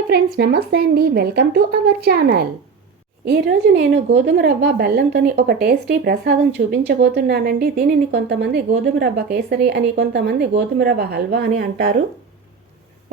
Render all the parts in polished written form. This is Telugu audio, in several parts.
హాయ్ ఫ్రెండ్స్, నమస్తే అండి. Welcome to our channel. ఈరోజు నేను గోధుమ రవ్వ బెల్లంతోని ఒక టేస్టీ ప్రసాదం చూపించబోతున్నానండి. దీనిని కొంతమంది గోధుమ రవ్వ కేసరి అని, కొంతమంది గోధుమ రవ్వ హల్వా అని అంటారు.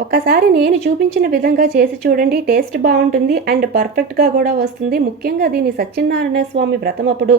ఒక్కసారి నేను చూపించిన విధంగా చేసి చూడండి. టేస్ట్ బాగుంటుంది అండ్ పర్ఫెక్ట్గా కూడా వస్తుంది. ముఖ్యంగా దీన్ని సత్యనారాయణ స్వామి వ్రతం అప్పుడు,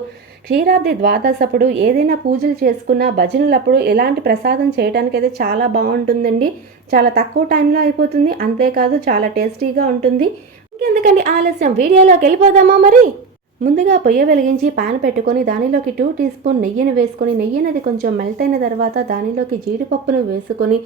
క్షీరాబ్ది ద్వాదశి అప్పుడు, ఏదైనా పూజలు చేసుకున్న భజనలప్పుడు ఇలాంటి ప్రసాదం చేయడానికైతే చాలా బాగుంటుందండి. చాలా తక్కువ టైంలో అయిపోతుంది. అంతేకాదు చాలా టేస్టీగా ఉంటుంది. ఇంకెందుకండి ఆలస్యం, వీడియోలోకి వెళ్ళిపోదామా మరి. ముందుగా పొయ్యి వెలిగించి పాన్ పెట్టుకొని దానిలోకి 2 టీ స్పూన్ నెయ్యిని వేసుకొని, నెయ్యి అనేది కొంచెం మెల్ట్ అయిన తర్వాత దానిలోకి జీడిపప్పును వేసుకొని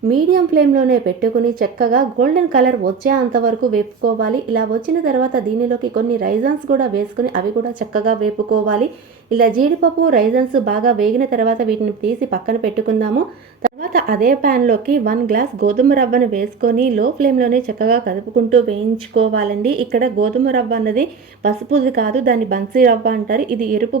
మీడియం ఫ్లేమ్లోనే పెట్టుకుని చక్కగా గోల్డెన్ కలర్ వచ్చే అంతవరకు వేపుకోవాలి. ఇలా వచ్చిన తర్వాత దీనిలోకి కొన్ని రైజన్స్ కూడా వేసుకొని అవి కూడా చక్కగా వేపుకోవాలి. ఇలా జీడిపప్పు రైజన్స్ బాగా వేగిన తర్వాత వీటిని తీసి పక్కన పెట్టుకుందాము. తర్వాత అదే ప్యాన్లోకి 1 గ్లాస్ గోధుమ రవ్వను వేసుకొని లో ఫ్లేమ్లోనే చక్కగా కలుపుకుంటూ వేయించుకోవాలండి. ఇక్కడ గోధుమ రవ్వ అన్నది పసుపుది కాదు, దాన్ని బన్సీ రవ్వ అంటారు. ఇది ఎరుపు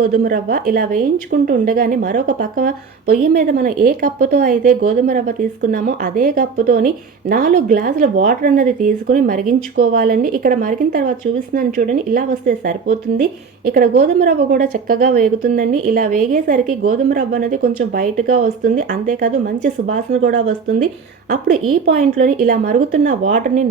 గోధుమ రవ్వ. ఇలా వేయించుకుంటూ ఉండగానే మరొక పక్క పొయ్యి మీద మనం ఏ కప్పుతో అయితే గోధుమ రవ్వ తీసుకున్నామో అదే కప్పుతోని 4 గ్లాసుల వాటర్ అన్నది తీసుకుని మరిగించుకోవాలండి. ఇక్కడ మరిగిన తర్వాత చూపిస్తున్నాను చూడండి, ఇలా వస్తే సరిపోతుంది. ఇక్కడ గోధుమ రవ్వ కూడా చక్కగా వేగుతుందండి. ఇలా వేగేసరికి గోధుమ రవ్వ అనేది కొంచెం వైట్గా వస్తుంది. అంతేకాదు మంచి సువాసన కూడా వస్తుంది. అప్పుడు ఈ పాయింట్లోని ఇలా మరుగుతున్న వాటర్ని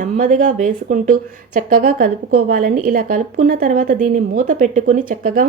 నెమ్మదిగా వేసుకుంటూ చక్కగా కలుపుకోవాలండి. ఇలా కలుపుకున్న తర్వాత దీన్ని మూత పెట్టుకుని చక్కగా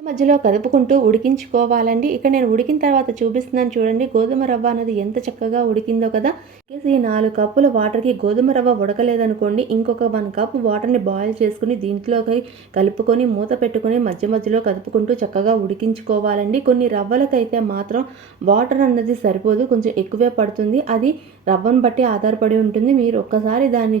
మధ్యలో కలుపుకుంటూ ఉడికించుకోవాలండి. ఇక్కడ నేను ఉడికిన తర్వాత చూపిస్తున్నాను చూడండి, గోధుమ రవ్వ అనేది ఎంత చక్కగా ఉడికిందో కదా. ఈ 4 కప్పుల వాటర్కి గోధుమ రవ్వ ఉడకలేదనుకోండి, ఇంకొక 1 కప్ వాటర్ని బాయిల్ చేసుకుని దీంట్లోకి కలుపుకొని మూత పెట్టుకుని మధ్య మధ్యలో కలుపుకుంటూ చక్కగా ఉడికించుకోవాలండి. కొన్ని రవ్వలకైతే మాత్రం వాటర్ అన్నది సరిపోదు, కొంచెం ఎక్కువే పడుతుంది. అది రవ్వను బట్టి ఆధారపడి ఉంటుంది. మీరు ఒక్కసారి దాన్ని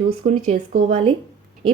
చూసుకుని చేసుకోవాలి.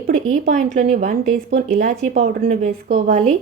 ఇప్పుడు ఈ పాయింట్లోని 1 టీ స్పూన్ ఇలాచీ పౌడర్ని వేసుకోవాలి.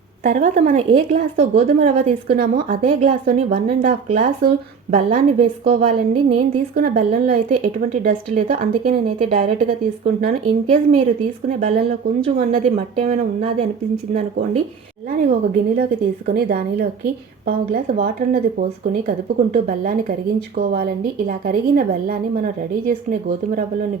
తర్వాత మనం ఏ గ్లాస్తో గోధుమ రవ్వ తీసుకున్నామో అదే గ్లాస్తోని 1.5 గ్లాసు బెల్లాన్ని వేసుకోవాలండి. నేను తీసుకున్న బెల్లంలో అయితే ఎటువంటి డస్ట్ లేదో, అందుకే నేనైతే డైరెక్ట్గా తీసుకుంటున్నాను. ఇన్ కేస్ మీరు తీసుకునే బెల్లంలో కొంచెం అన్నది మట్టి ఏమైనా ఉన్నది అనిపించింది అనుకోండి, బెల్లాన్ని ఒక గిన్నెలోకి తీసుకుని దానిలోకి 1/2 గ్లాస్ వాటర్ అన్నది పోసుకుని కదుపుకుంటూ బెల్లాన్ని కరిగించుకోవాలండి. ఇలా కరిగిన బెల్లాన్ని మనం రెడీ చేసుకునే గోధుమ రవ్వలోని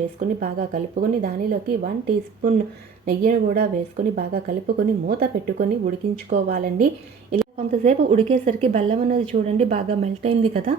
వేసుకుని బాగా కలుపుకొని దానిలోకి 1 టీ స్పూన్ నెయ్యిని కూడా వేసుకొని బాగా కలుపుకొని మూత పెట్టుకొని ఉడికించుకోవాలండి. ఇలా కొంతసేపు ఉడికేసరికి బెల్లం అన్నది చూడండి బాగా మెల్ట్ అయింది కదా.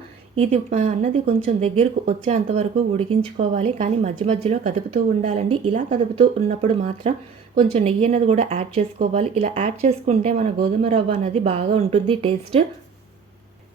ఇది అన్నది కొంచెం దగ్గరకు వచ్చే అంతవరకు ఉడికించుకోవాలి, కానీ మధ్య మధ్యలో కదుపుతూ ఉండాలండి. ఇలా కదుపుతూ ఉన్నప్పుడు మాత్రం కొంచెం నెయ్యి అన్నది కూడా యాడ్ చేసుకోవాలి. ఇలా యాడ్ చేసుకుంటే మన గోధుమ రవ్వ అన్నది బాగా ఉంటుంది టేస్ట్.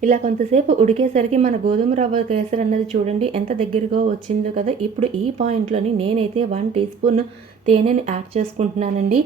ఇలా కొంతసేపు ఉడికేసరికి మన గోధుమ రవ్వ కేసరి అన్నది చూడండి ఎంత దగ్గరగా వచ్చిందో కదా. ఇప్పుడు ఈ పాయింట్లోని నేనైతే 1 టీ స్పూన్ తేనెని యాడ్ చేసుకుంటున్నానండి.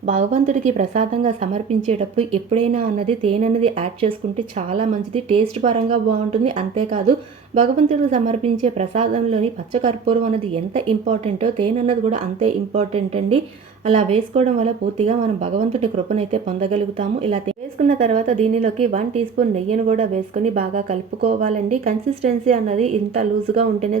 భగవంతుడికి ప్రసాదంగా సమర్పించేటప్పుడు ఎప్పుడైనా అన్నది తేనె అనేది యాడ్ చేసుకుంటే చాలా మంచిది, టేస్ట్ పరంగా బాగుంటుంది. అంతేకాదు భగవంతుడికి సమర్పించే ప్రసాదంలోని పచ్చకర్పూరం అనేది ఎంత ఇంపార్టెంటో తేనె అన్నది కూడా అంతే ఇంపార్టెంట్ అండి. అలా వేసుకోవడం వల్ల పూర్తిగా మనం భగవంతుడి కృపనైతే పొందగలుగుతాము. ఇలా వేసుకున్న తర్వాత దీనిలోకి 1 టీ స్పూన్ నెయ్యిని కూడా వేసుకొని బాగా కలుపుకోవాలండి. కన్సిస్టెన్సీ అన్నది ఇంత లూజ్గా ఉంటేనే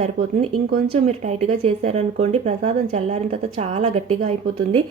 సరిపోతుంది. ఇంకొంచెం మీరు టైట్గా చేశారనుకోండి ప్రసాదం చల్లారిన తర్వాత చాలా గట్టిగా అయిపోతుంది.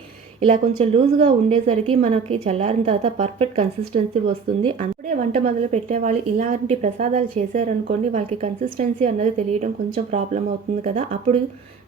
ఇలా కొంచెం లూజ్గా ఉండేసరికి మనకి చల్లారిన తర్వాత పర్ఫెక్ట్ కన్సిస్టెన్సీ వస్తుంది. అప్పుడే వంట మొదలు పెట్టేవాళ్ళు ఇలాంటి ప్రసాదాలు చేశారనుకోండి, వాళ్ళకి కన్సిస్టెన్సీ అన్నది తెలియడం కొంచెం ప్రాబ్లం అవుతుంది కదా. అప్పుడు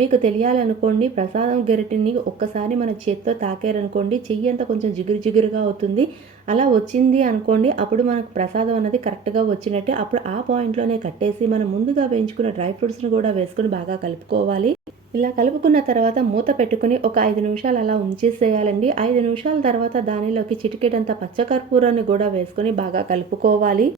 మీకు తెలియాలనుకోండి, ప్రసాదం గరిటెని ఒక్కసారి మన చేత్తో తాకారనుకోండి చెయ్యి అంతా కొంచెం జిగురు జిగురుగా అవుతుంది. అలా వచ్చింది అనుకోండి, అప్పుడు మనకు ప్రసాదం అన్నది కరెక్ట్గా వచ్చినట్టే. అప్పుడు ఆ పాయింట్లోనే కట్టేసి మనం ముందుగా వేయించుకున్న డ్రై ఫ్రూట్స్ని కూడా వేసుకొని బాగా కలుపుకోవాలి. ఇలా కలుపుకున్న తర్వాత మూత పెట్టుకుని ఒక 5 నిమిషాలు అలా ఉంచేసేయాలండి. 5 నిమిషాల తర్వాత దానిలోకి చిటికెడంత పచ్చకర్పూరాన్ని కూడా వేసుకొని బాగా కలుపుకోవాలి.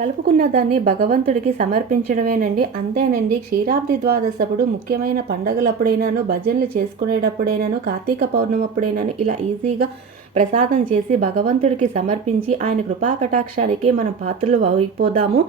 కలుపుకున్న దాన్ని భగవంతుడికి సమర్పించడమేనండి. అంతేనండి. క్షీరాబ్ది ద్వాదశి అప్పుడు, ముఖ్యమైన పండగలప్పుడైనాను, భజనలు చేసుకునేటప్పుడైనాను, కార్తీక పౌర్ణమి అప్పుడైనాను ఇలా ఈజీగా ప్రసాదం చేసి భగవంతుడికి సమర్పించి ఆయన కృపా కటాక్షానికి మనం పాత్రలు అయిపోదాము.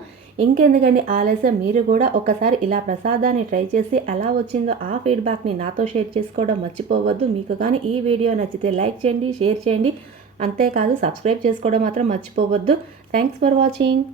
ఇంకెందుకండి ఆలస్యం, మీరు కూడా ఒకసారి ఇలా ప్రసాదాన్ని ట్రై చేసి ఎలా వచ్చిందో ఆ ఫీడ్బ్యాక్ని నాతో షేర్ చేసుకోవడం మర్చిపోవద్దు. మీకు కానీ ఈ వీడియో నచ్చితే లైక్ చేయండి, షేర్ చేయండి. అంతేకాదు సబ్స్క్రైబ్ చేసుకోవడం మాత్రం మర్చిపోవద్దు. Thanks for watching.